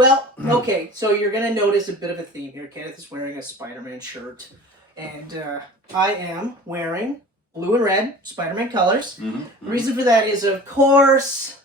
Well, okay, so you're going to notice a bit of a theme here. Kenneth is wearing a Spider-Man shirt, and I am wearing blue and red Spider-Man colors. The reason for that is, of course,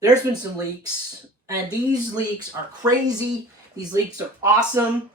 there's been some leaks, and these leaks are crazy. These leaks are awesome.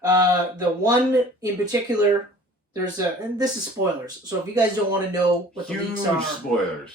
The one in particular, and this is spoilers, so if you guys don't want to know what the leaks are, spoilers.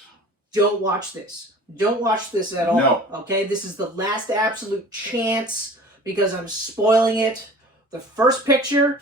Don't watch this. Don't watch this at all. No. Okay? This is the last absolute chance because I'm spoiling it. The first picture,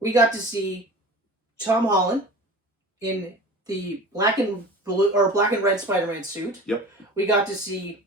we got to see Tom Holland in the black and red Spider-Man suit. Yep. We got to see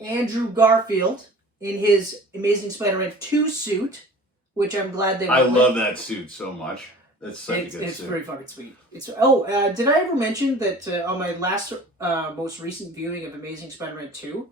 Andrew Garfield in his Amazing Spider-Man 2 suit, which I'm glad they I love that suit so much. That's such a good suit. It's pretty fucking sweet. Did I ever mention that on my last, most recent viewing of Amazing Spider-Man 2,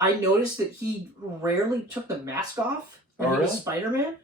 I noticed that he rarely took the mask off when he was Spider-Man?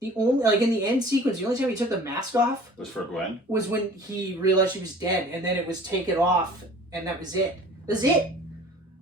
The only, like in the end sequence, the only time he took the mask off was for Gwen? Was when he realized she was dead, and then it was taken off, and that was it. That's it.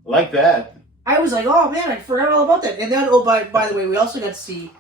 Like that. I was like, oh man, I forgot all about that. And then, by the way, we also got to see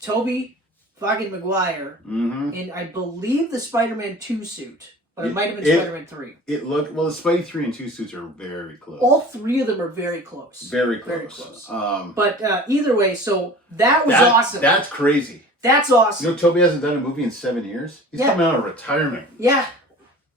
Tobey fucking Maguire in, I believe, the Spider-Man 2 suit. But it might have been Spider-Man 3. The Spidey 3 and 2 suits are very close. All three of them are very close. Very close. Very close. But either way, so that was awesome. That's crazy. That's awesome. You know, Tobey hasn't done a movie in 7 years? He's coming out of retirement. Yeah.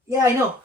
Yeah, I know.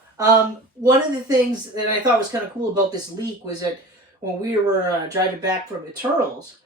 One of the things that I thought was kind of cool about this leak was that when we were driving back from Eternals,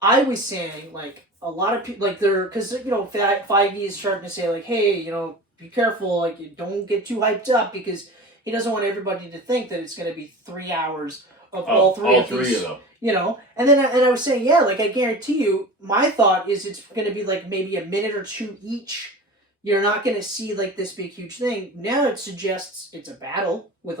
I was saying, like, a lot of people, like, because, you know, Feige is starting to say, like, hey, you know, be careful, like, you don't get too hyped up, because he doesn't want everybody to think that it's going to be 3 hours of all three of them. You know, and I was saying, yeah, like, I guarantee you, my thought is it's going to be, like, maybe a minute or two each. You're not going to see, like, this big, huge thing. Now it suggests it's a battle with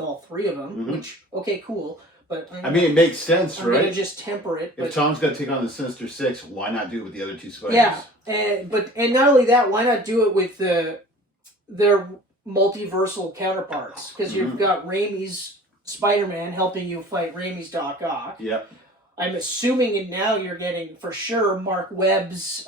all three of them, which, okay, cool. But I mean, it makes sense, right? I'm going to just temper it. If Tom's going to take on the Sinister Six, why not do it with the other two Spiders? Yeah, and not only that, why not do it with their multiversal counterparts? Because you've got Raimi's Spider-Man helping you fight Raimi's Doc Ock. Yep. I'm assuming, and now you're getting, for sure, Mark Webb's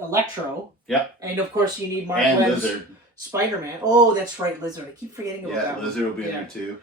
Electro. Yep. And, of course, you need Mark Webb's Lizard. Spider-Man. Oh, that's right, Lizard. I keep forgetting about that. Yeah, Lizard will be in there, too.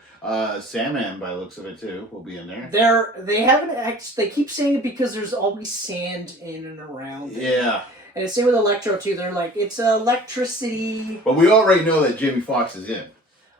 Sandman, by the looks of it, too, will be in there. They keep saying it because there's always sand in and around. Yeah. And the same with Electro, too. They're like, it's electricity. But we already know that Jamie Foxx is in.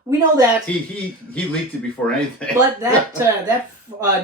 We know that. He leaked it before anything. But that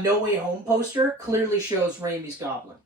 No Way Home poster clearly shows Raimi's Goblin.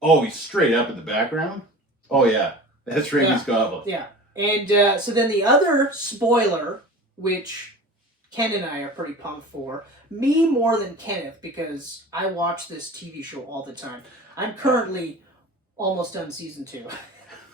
Oh, he's straight up in the background? Oh, yeah. That's Raimi's Goblin. Yeah. And so then the other spoiler, which Ken and I are pretty pumped for, me more than Kenneth, because I watch this TV show all the time. I'm currently almost done season 2.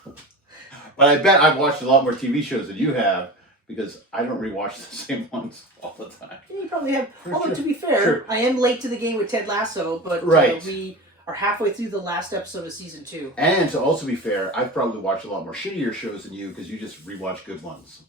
But I bet I've watched a lot more TV shows than you have, because I don't rewatch the same ones all the time. Yeah, you probably have. Although, to be fair, I am late to the game with Ted Lasso, but we are halfway through the last episode of season 2. And to also be fair, I've probably watched a lot more shittier shows than you, because you just rewatch good ones.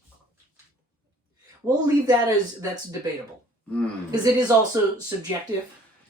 We'll leave that as that's debatable. Because it is also subjective.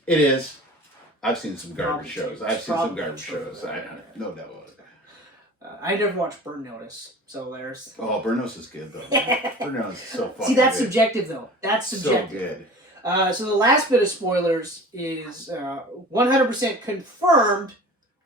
It is. I've seen some garbage shows. No doubt. I never watched Burn Notice, so there's... Oh, Burn Notice is good, though. Burn Notice is so fucking See, that's good. subjective, though. That's subjective. So good. So the last bit of spoilers is 100% confirmed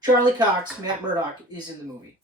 Charlie Cox, Matt Murdock, is in the movie.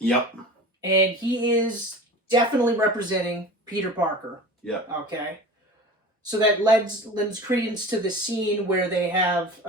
Yep. And he is definitely representing Peter Parker. Yep. Okay? So that lends credence to the scene where they have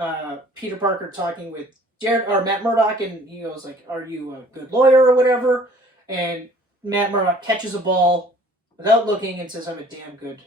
Peter Parker talking with Matt Murdock, and he goes like, "Are you a good lawyer or whatever?" And Matt Murdock catches a ball without looking and says, "I'm a damn good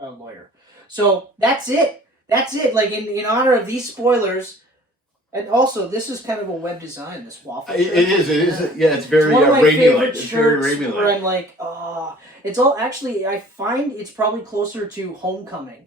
lawyer." So that's it. That's it. Like in honor of these spoilers, and also this is kind of a web design. This waffle. It is. Yeah, it's very one of my favorite Raimi-like. shirts where I'm like, it's all actually. I find it's probably closer to Homecoming.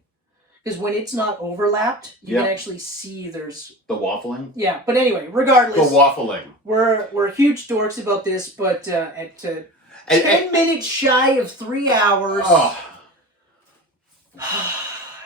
Because when it's not overlapped, you can actually see there's... The waffling? Yeah, but anyway, regardless... The waffling. We're huge dorks about this, but at 10 minutes shy of 3 hours... Oh.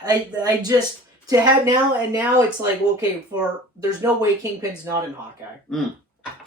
I just... to have now it's like, okay, there's no way Kingpin's not in Hawkeye.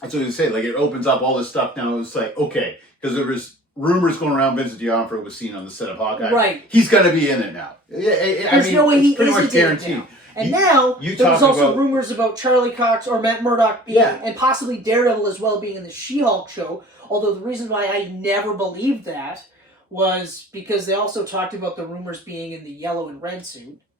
That's what you say. Like, it opens up all this stuff now. It's like, okay, because there was rumors going around. Vincent D'Onofrio was seen on the set of Hawkeye. Right. He's going to be in it now. There's no way he pretty isn't much guaranteed. In it now. And now, there's also rumors about Charlie Cox or Matt Murdock being, and possibly Daredevil as well being in the She-Hulk show. Although the reason why I never believed that was because they also talked about the rumors being in the yellow and red suit.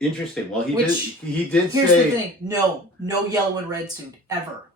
Interesting. Well, he did Here's say... the thing. No yellow and red suit, ever.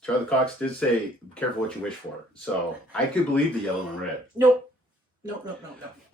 Charlie Cox did say, be careful what you wish for. So, I could believe the yellow and red. No.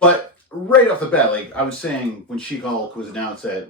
But... right off the bat, like I was saying when She-Hulk was announced that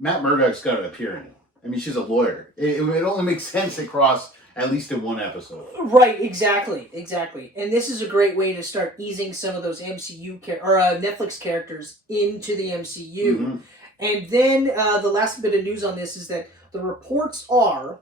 Matt Murdock's got to appear in it. I mean, she's a lawyer. It only makes sense to cross at least in one episode. Right, exactly. And this is a great way to start easing some of those MCU Netflix characters into the MCU. Mm-hmm. And then the last bit of news on this is that the reports are,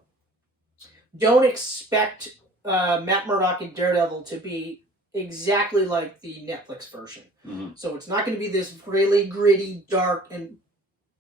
don't expect Matt Murdock and Daredevil to be exactly like the Netflix version. Mm-hmm. So it's not going to be this really gritty, dark, and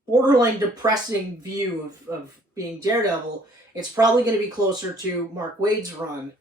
borderline depressing view of being Daredevil. It's probably going to be closer to Mark Waid's run,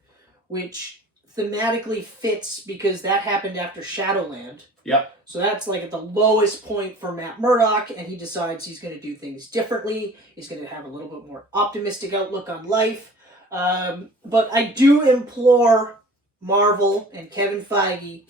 which thematically fits because that happened after Shadowland. Yep. So that's like at the lowest point for Matt Murdock, and he decides he's going to do things differently. He's going to have a little bit more optimistic outlook on life. But I do implore Marvel and Kevin Feige,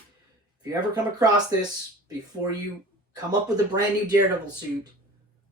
if you ever come across this, before you come up with a brand new Daredevil suit,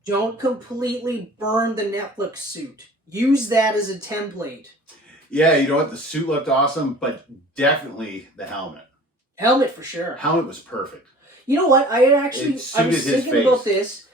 don't completely burn the Netflix suit. Use that as a template. Yeah, you know what? The suit looked awesome, but definitely the helmet. Helmet for sure. Helmet was perfect. You know what? I was thinking about this.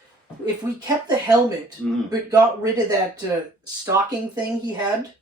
If we kept the helmet, but got rid of that stocking thing he had,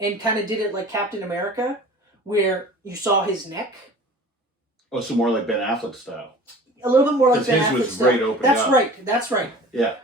and kind of did it like Captain America, where you saw his neck. Oh, so more like Ben Affleck style. A little bit more like Ben Affleck style. His was right open. That's right. Yeah.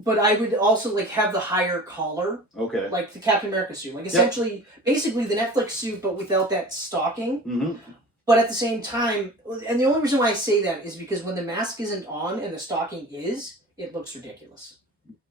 But I would also like have the higher collar. Okay. Like the Captain America suit. Like essentially, basically the Netflix suit, but without that stocking. Mm-hmm. But at the same time, and the only reason why I say that is because when the mask isn't on and the stocking is, it looks ridiculous.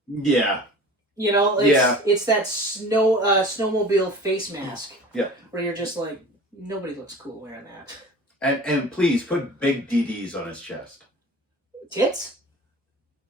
Yeah. You know, it's that snowmobile face mask. Yeah. Where you're just like, nobody looks cool wearing that. And please put big DDs on his chest. Tits?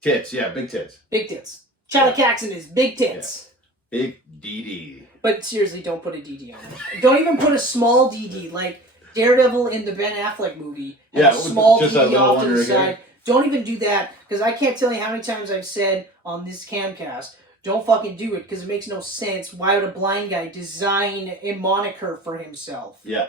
Tits, yeah, big tits. Big tits. Charlie Caxton is big tits. Yeah. Big DD. But seriously, don't put a DD on it. Don't even put a small DD, like Daredevil in the Ben Affleck movie. A small DD off to the side. Don't even do that, because I can't tell you how many times I've said on this Camcast, don't fucking do it, because it makes no sense. Why would a blind guy design a moniker for himself? Yeah.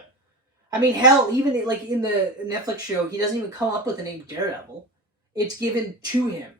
I mean, hell, even like in the Netflix show, he doesn't even come up with the name Daredevil. It's given to him.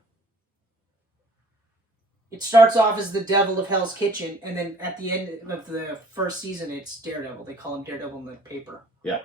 It starts off as the Devil of Hell's Kitchen, and then at the end of the first season, it's Daredevil. They call him Daredevil in the paper. Yeah.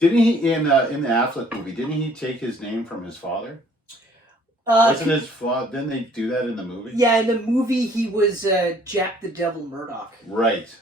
Didn't he, in the Affleck movie, didn't he take his name from his father? Wasn't his father, didn't they do that in the movie? Yeah, in the movie, he was Jack the Devil Murdoch. Right.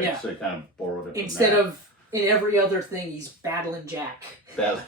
Yeah. So he kind of borrowed it from Instead of, in every other thing, he's Battling Jack. Battling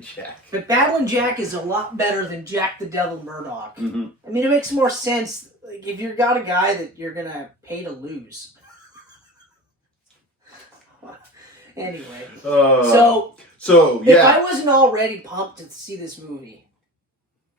Jack. But Battling Jack is a lot better than Jack the Devil Murdoch. Mm-hmm. I mean, it makes more sense, like, if you've got a guy that you're going to pay to lose. Anyway. So yeah. If I wasn't already pumped to see this movie,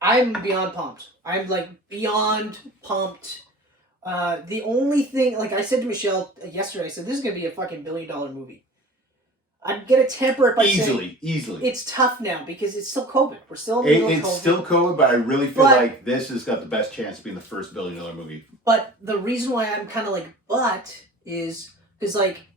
I'm beyond pumped. I'm like beyond pumped. The only thing, like I said to Michelle yesterday, I said, this is going to be a fucking $1 billion movie. I'd get a temper it by saying... Easily. It's tough now because it's still COVID. We're still in the middle of COVID. It's still COVID, but I really feel like this has got the best chance of being the first $1 billion movie. But the reason why I'm kind of like, is because like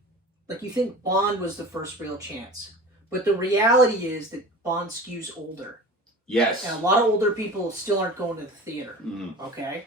you think Bond was the first real chance. But the reality is that Bond skews older. Yes. And a lot of older people still aren't going to the theater. Mm-hmm. Okay?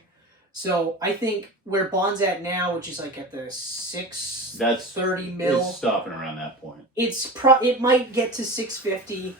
So I think where Bond's at now, which is like at the $630 million. It's stopping around that point. It might get to $650,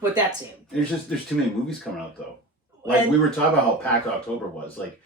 but that's it. There's too many movies coming out though. Like we were talking about how packed October was. Like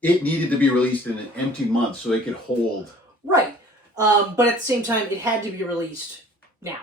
it needed to be released in an empty month so it could hold. Right. But at the same time, it had to be released now.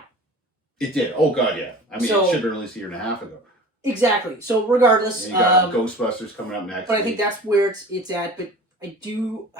It did. Oh god, yeah. I mean, it should have been released a year and a half ago. Exactly. So regardless, And you got Ghostbusters coming up next. But I think that's where it's at. But I do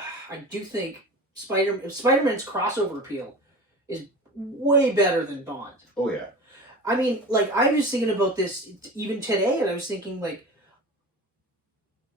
think Spider-Man's crossover appeal is way better than Bond. Oh yeah. I mean, like, I was thinking about this even today, and I was thinking, like,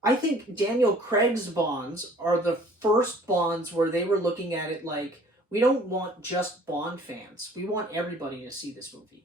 I think Daniel Craig's Bonds are the first Bonds where they were looking at it like, we don't want just Bond fans. We want everybody to see this movie.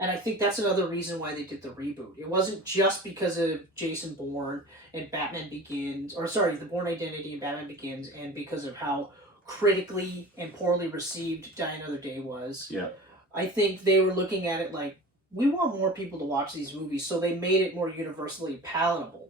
And I think that's another reason why they did the reboot. It wasn't just because of Jason Bourne and Batman Begins, or sorry, The Bourne Identity and Batman Begins, and because of how critically and poorly received Die Another Day was. Yeah. I think they were looking at it like, we want more people to watch these movies, so they made it more universally palatable.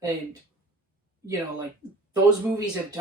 And, you know, like, those movies have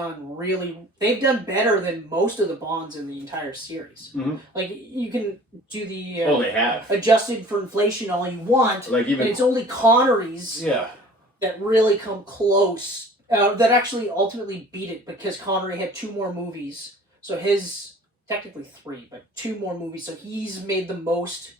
they've done better than most of the Bonds in the entire series. Mm-hmm. Like, you can do the they have adjusted for inflation all you want, like even and it's only Connery's that really come close, that actually ultimately beat it, because Connery had 2 more movies, so his, technically 3, but 2 more movies, so he's made the most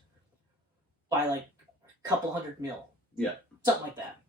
by like a couple $100 million. Yeah. Something like that.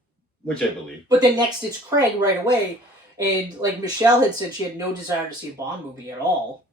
Which I believe. But then next it's Craig right away. And like Michelle had said, she had no desire to see a Bond movie at all.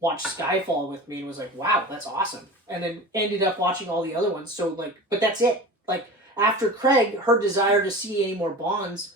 Watched Skyfall with me and was like, wow, that's awesome. And then ended up watching all the other ones. So like, but that's it. Like, after Craig, her desire to see any more Bonds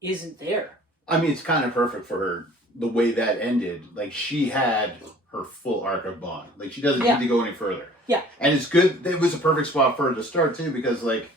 isn't there. I mean, it's kind of perfect for her, the way that ended. Like, she had her full arc of Bond. Like, she doesn't need to go any further. Yeah. And it's good. It was a perfect spot for her to start, too, because, like,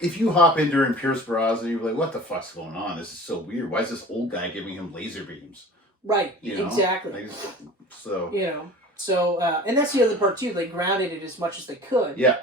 if you hop in during Pierce Brosnan, you're like, what the fuck's going on? This is so weird. Why is this old guy giving him laser beams? Right. You know? Exactly. Like, so. You know. So, and that's the other part, too. They grounded it as much as they could. Yeah.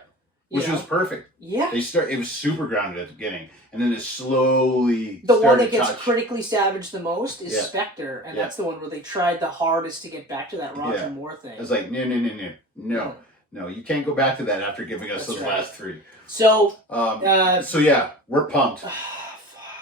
Which was perfect. Yeah. It was super grounded at the beginning. And then it slowly The one that gets critically savaged the most is Yeah. Spectre. And that's the one where they tried the hardest to get back to that Roger Moore thing. It's like, no, you can't go back to that after giving us those last 3. So, so yeah, we're pumped.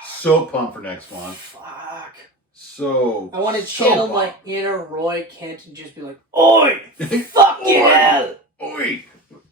So pumped for next one. Fuck. So I want to channel my inner Roy Kent and just be like, oi! Fucking hell! Oi!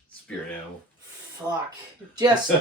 Spirit animal. Fuck. Just,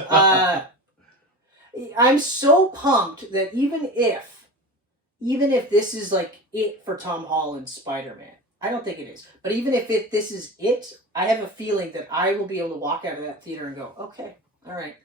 I'm so pumped that even if this is like it for Tom Holland's Spider-Man, I don't think it is, but even if this is it, I have a feeling that I will be able to walk out of that theater and go, okay, all right,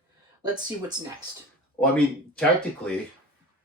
let's see what's next. Well, I mean, technically,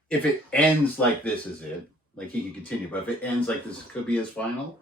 if it ends like this is it, like he can continue, but if it ends like this could be his final,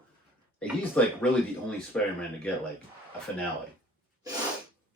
like, he's like really the only Spider-Man to get like a finale.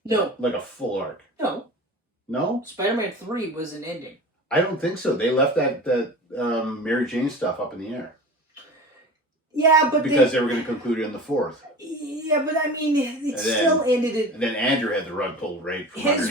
No. Like a full arc. No. No? Spider-Man 3 was an ending. I don't think so. They left that Mary Jane stuff up in the air. Yeah, but because they were going to conclude it in the 4th. Yeah, but I mean, still ended it. And then Andrew had the rug pulled right from his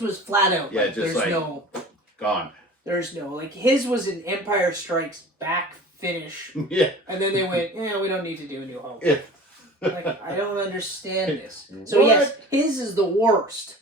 was flat out. Yeah, like, just there's like gone. There's no like his was an Empire Strikes Back finish. Yeah. And then they went, we don't need to do a New Hope. Yeah. Like, I don't understand this. So yes, his is the worst.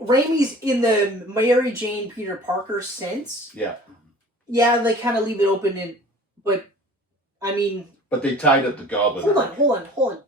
Raimi's in the Mary Jane Peter Parker sense. Yeah. Yeah, they kind of leave it open, but I mean. But they tied up the goblin. Hold on.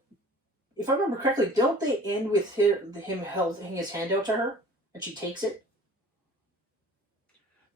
If I remember correctly, don't they end with him holding his hand out to her and she takes it?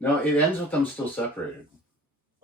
No, it ends with them still separated.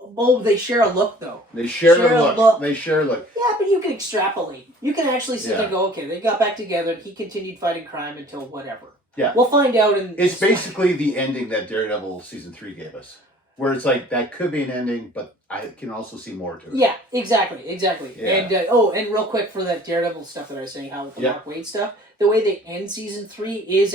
Oh, they share a look though. They share a look. They share a look. Yeah, but you can extrapolate. You can actually sit and go, okay, they got back together and he continued fighting crime until whatever. Yeah. We'll find out It's basically the ending that Daredevil Season 3 gave us. Where it's like, that could be an ending, but I can also see more to it. Yeah, exactly. Yeah. And, and real quick for that Daredevil stuff that I was saying, how with the Mark Waid stuff, the way they end Season 3 is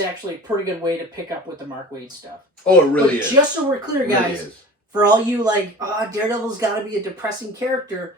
actually a pretty good way to pick up with the Mark Waid stuff. Oh, it really is. Just so we're clear, guys, for all you like, Daredevil's got to be a depressing character,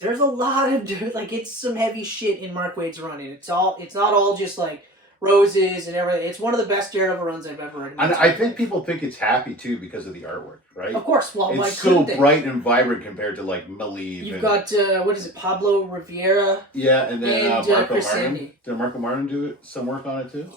there's a lot of, it's some heavy shit in Mark Waid's run, and it's not all just like roses and everything. It's one of the best Daredevil runs I've ever read. And I think people think it's happy too because of the artwork, right? Of course. Well, it's so bright and vibrant compared to like Malieve. You've got what is it, Pablo Rivera? Yeah, and then Marco Martin. Did Marco Martin do some work on it too?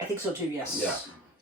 I think so too. Yes. Yeah.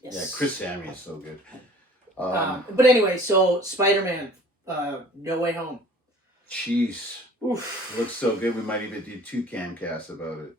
Yes. Yeah. Chris Sammy is so good. But anyway, so Spider-Man, No Way Home. Jeez. Oof. Looks so good. We might even do 2 camcasts about it.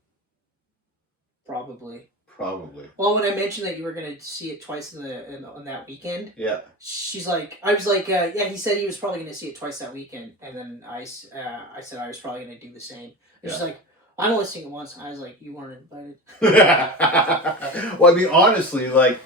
Probably. Well, when I mentioned that you were gonna see it twice on that weekend, yeah, she's like, I was like, yeah, he said he was probably gonna see it twice that weekend, and then I said I was probably gonna do the same. And she's like, I'm only seeing it once. I was like, you weren't invited. Well, I mean, honestly, like,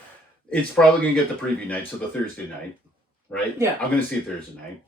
it's probably gonna get the preview night, so the Thursday night, right? Yeah, I'm gonna see it Thursday night.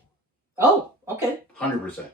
Oh, okay. 100%.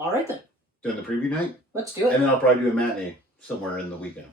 All right then. Doing the preview night. Let's do it. And then I'll probably do a matinee somewhere in the weekend.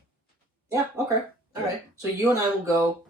Yeah. Okay. All right. So you and I will go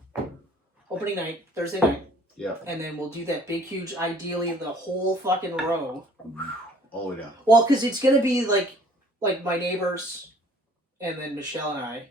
opening night, Thursday night. Yeah. And then we'll do that big, huge, ideally the whole fucking row. All the way down. Well, because it's gonna be like my neighbors, and then Michelle and I,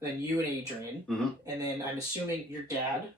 then you and Adrian, and then I'm assuming your dad.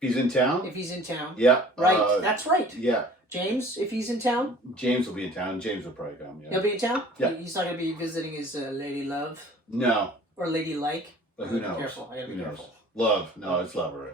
If he's in town. If he's in town. Yeah. Right. That's right. Yeah. James, if he's in town. James will be in town. James will probably come. Yeah. He'll be in town. Yeah. He's not gonna be visiting his lady love. No. Or lady like. But who knows? Careful. I gotta be careful. Love. No, it's love, right?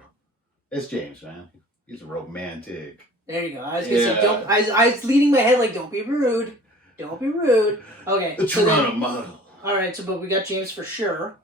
It's James, man. He's a romantic. There you go. I was gonna say, don't. I was leading my head like, don't be rude. Don't be rude. Okay. The Toronto model. All right. So, but we got James for sure.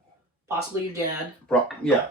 Possibly your dad. Yeah.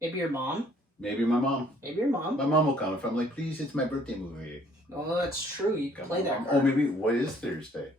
Maybe your mom. Maybe my mom. Maybe your mom. My mom will come if I'm like, please, it's my birthday movie. Oh, that's true. You can play that card. Oh, maybe what is Thursday?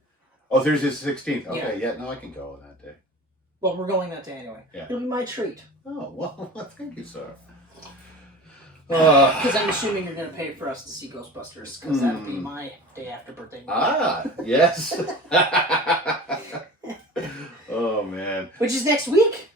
Oh, Thursday's the 16th. Okay, yeah, no, I can go on that day. Well, we're going that day anyway. Yeah. It'll be my treat. Oh, well, thank you, sir. Because I'm assuming you're going to pay for us to see Ghostbusters, because that'll be my day after birthday movie. Ah, yes. Oh, man. Which is next week.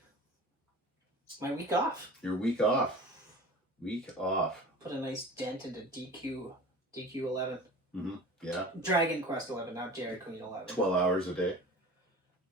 It's my week off. Your week off. Week off. Put a nice dent into DQ 11. Yeah. Dragon Quest 11, not Dairy Queen 11. 12 hours a day.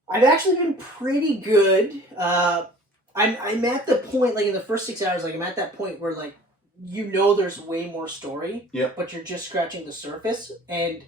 I've actually been pretty good. I'm at the point, like in the first 6 hours, like I'm at that point where like there's way more story. Yep. But you're just scratching the surface. And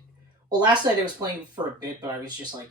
well, last night I was playing for a bit, but I was just like,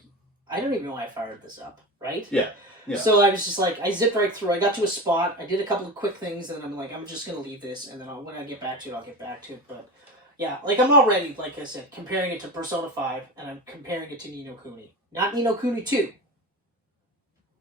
I don't even know why I fired this up, right? Yeah. Yeah. So I was just like, I zipped right through. I got to a spot. I did a couple of quick things, and I'm like, I'm just gonna leave this, and then when I get back to it, I'll get back to it. But yeah, like I'm already, like I said, comparing it to Persona 5, and I'm comparing it to Ni no Kuni. Not Ni no Kuni 2.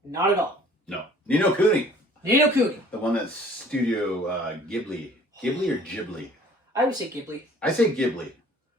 Not at all. No. Ni no Kuni. Ni no Kuni. The one that's Studio Ghibli. Ghibli or Ghibli? I would say Ghibli. I say Ghibli.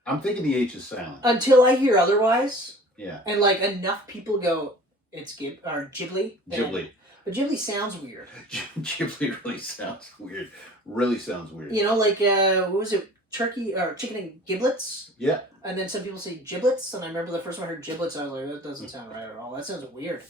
I'm thinking the H is silent. Until I hear otherwise. Yeah. And like enough people go, it's Ghibli. Ghibli. But Ghibli sounds weird. Ghibli really sounds weird. Really sounds weird. You know, like, what was it? Turkey or chicken and giblets? Yeah. And then some people say giblets, and I remember the first time I heard giblets, I was like, that doesn't sound right at all. That sounds weird.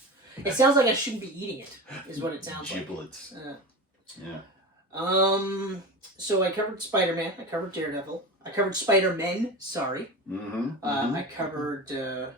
It sounds like I shouldn't be eating it, is what it sounds giblets. like. Yeah. So I covered Spider-Man, I covered Daredevil, I covered Spider-Men, sorry. I covered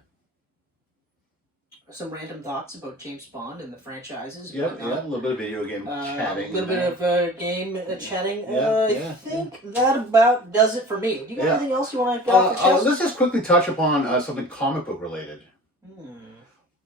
some random thoughts about James Bond and the franchises. Yeah, a little bit of video game chatting. A little bit of game chatting. I think that about does it for me. Do you got anything else you want to go off your chest? Let's just quickly touch upon something comic book related.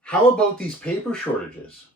How about these paper shortages?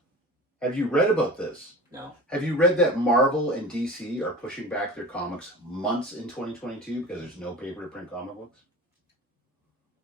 Have you read about this? No. Have you read that Marvel and DC are pushing back their comics months in 2022 because there's no paper to print comic books?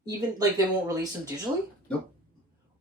Even, like, they won't release them digitally? Nope.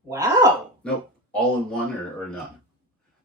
Wow. Nope. All in one or none.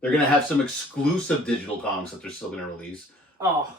They're going to have some exclusive digital comics that they're still going to release. Oh.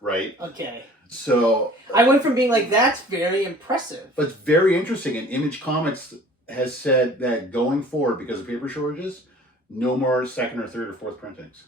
Right? Okay. So... I went from being like, that's very impressive. But it's very interesting. And Image Comics has said that going forward, because of paper shortages, no more second or third or fourth printings.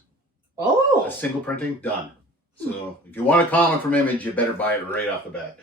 Oh. A single printing, done. So if you want a comic from Image, you better buy it right off the bat.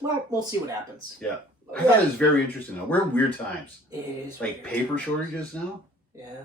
Well, we'll see what happens. Yeah. I thought it was very interesting though. We're in weird times. It is like weird. Paper shortages now? Yeah.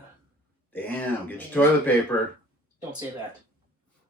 Damn, get your toilet paper. Don't say that.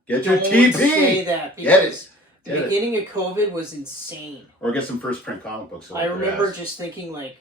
Get your Don't TP. say that. Get it. The beginning of COVID was insane. Or get some first print comic books. I remember just thinking like,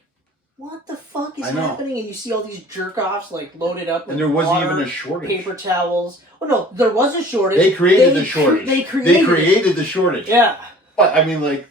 what the fuck is happening? And you see all these jerk-offs like loaded up with and there wasn't water, even a shortage. Paper towels. Oh no, there was a shortage. They created the shortage. They created the shortage. Yeah. But I mean, like,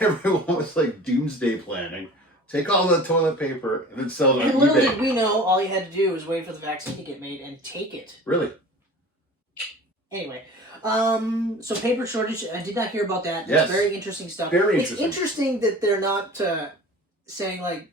everyone was like doomsday planning. Take all the toilet paper and then sell it on eBay. And little did we know, all you had to do was wait for the vaccine to get made and take it. Really? Anyway, so paper shortage, I did not hear about that. That's very interesting stuff. Very interesting. It's interesting that they're not saying like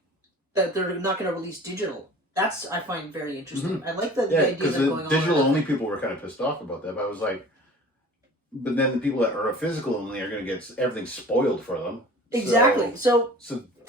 that they're not going to release digital. That's I find very interesting. Mm-hmm. I like the Yeah, idea because of the going digital on. only people were kind of pissed off about that. But I was like, but then the people that are physical only are going to get everything spoiled for them. Exactly. So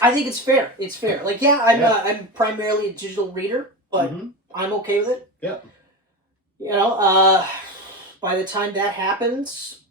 I think it's fair. It's fair. Like, yeah, I'm primarily a digital reader, but I'm okay with it. Yeah. You know, by the time that happens,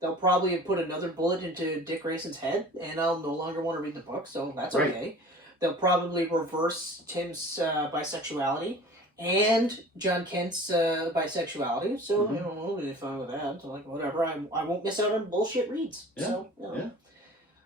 they'll probably have put another bullet into Dick Grayson's head, and I'll no longer want to read the book, so that's okay. They'll probably reverse Tim's bisexuality and John Kent's bisexuality, so, you know, I'll be fine with that. So, like, whatever. I won't miss out on bullshit reads. Yeah. So, you know. Yeah.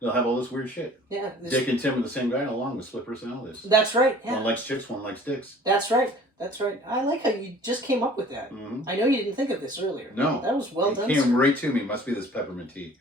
They'll have all this weird shit. Yeah. Dick and Tim are the same guy along with split personalities. That's right. Yeah. One likes chicks, one likes dicks. That's right. That's right. I like how you just came up with that. I know you didn't think of this earlier. No. That was well done. It came right to me. Must be this peppermint tea.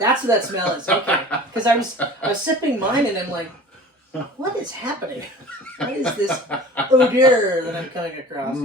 That's what that smell is. Okay. Because I was sipping mine and I'm like, what is happening? What is this odor that I'm coming across?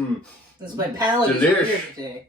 This is my palate is weird today.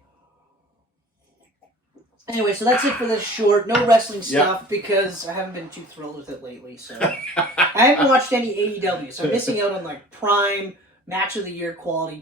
Anyway, so that's it for this short. No wrestling stuff because I haven't been too thrilled with it lately. So I haven't watched any AEW, so I'm missing out on like prime match of the year quality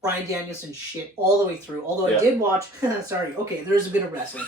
Bryan Danielson shit all the way through. Although I did watch. Sorry. Okay, there's a bit of wrestling.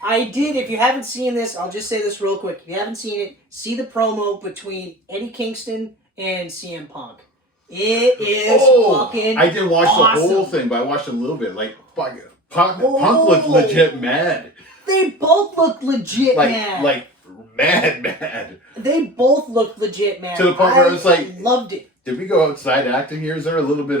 I did. If you haven't seen this, I'll just say this real quick. If you haven't seen it, see the promo between Eddie Kingston and CM Punk. It is fucking I didn't watch awesome. the whole thing, but I watched a little bit. Like, Punk looked legit mad. They both looked legit mad. Like, mad. They both looked legit mad. To the point where I was like, loved it. Did we go outside acting here? Is there a little bit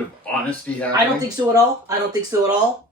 of honesty happening? I don't think so at all.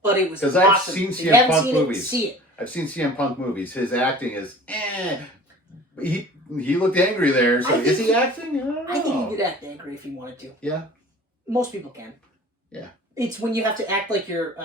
But it was awesome. Because I've seen CM CM Punk movies. See it. I've seen CM Punk movies. His acting is He looked angry there. So is he acting? I think he could act angry if he wanted to. Yeah. Most people can. Yeah. It's when you have to act like you're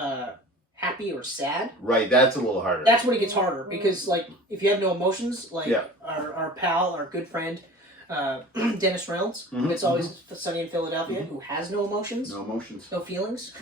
happy or sad. Right, that's a little harder. That's when it gets harder because, like, if you have no emotions, like our pal, our good friend, Dennis Reynolds, who gets always Sunny in Philadelphia, who has no emotions. No emotions. No feelings.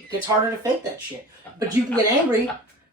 It gets harder to fake that shit. But you can get angry.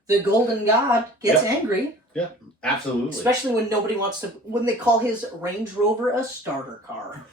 The Golden God gets angry. Yeah, absolutely. Especially when nobody wants to, when they call his Range Rover a starter car.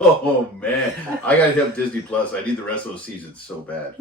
Oh man, I gotta hit Disney Plus. I need the rest of those seasons so bad.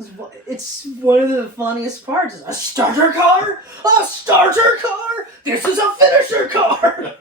It's one of the funniest parts. A starter car? A starter car? This is a finisher car.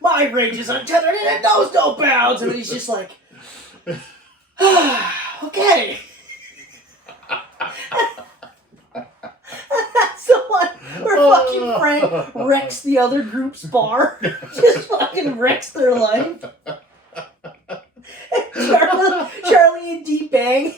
My range is untethered and it knows no bounds. And then he's just like, okay. That's the one where fucking Frank wrecks the other group's bar. Just fucking wrecks their life. And Charlie and Dee bang.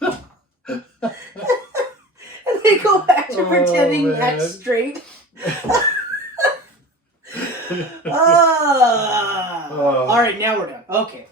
And they go back to pretending to act straight. Alright, now we're done. Okay.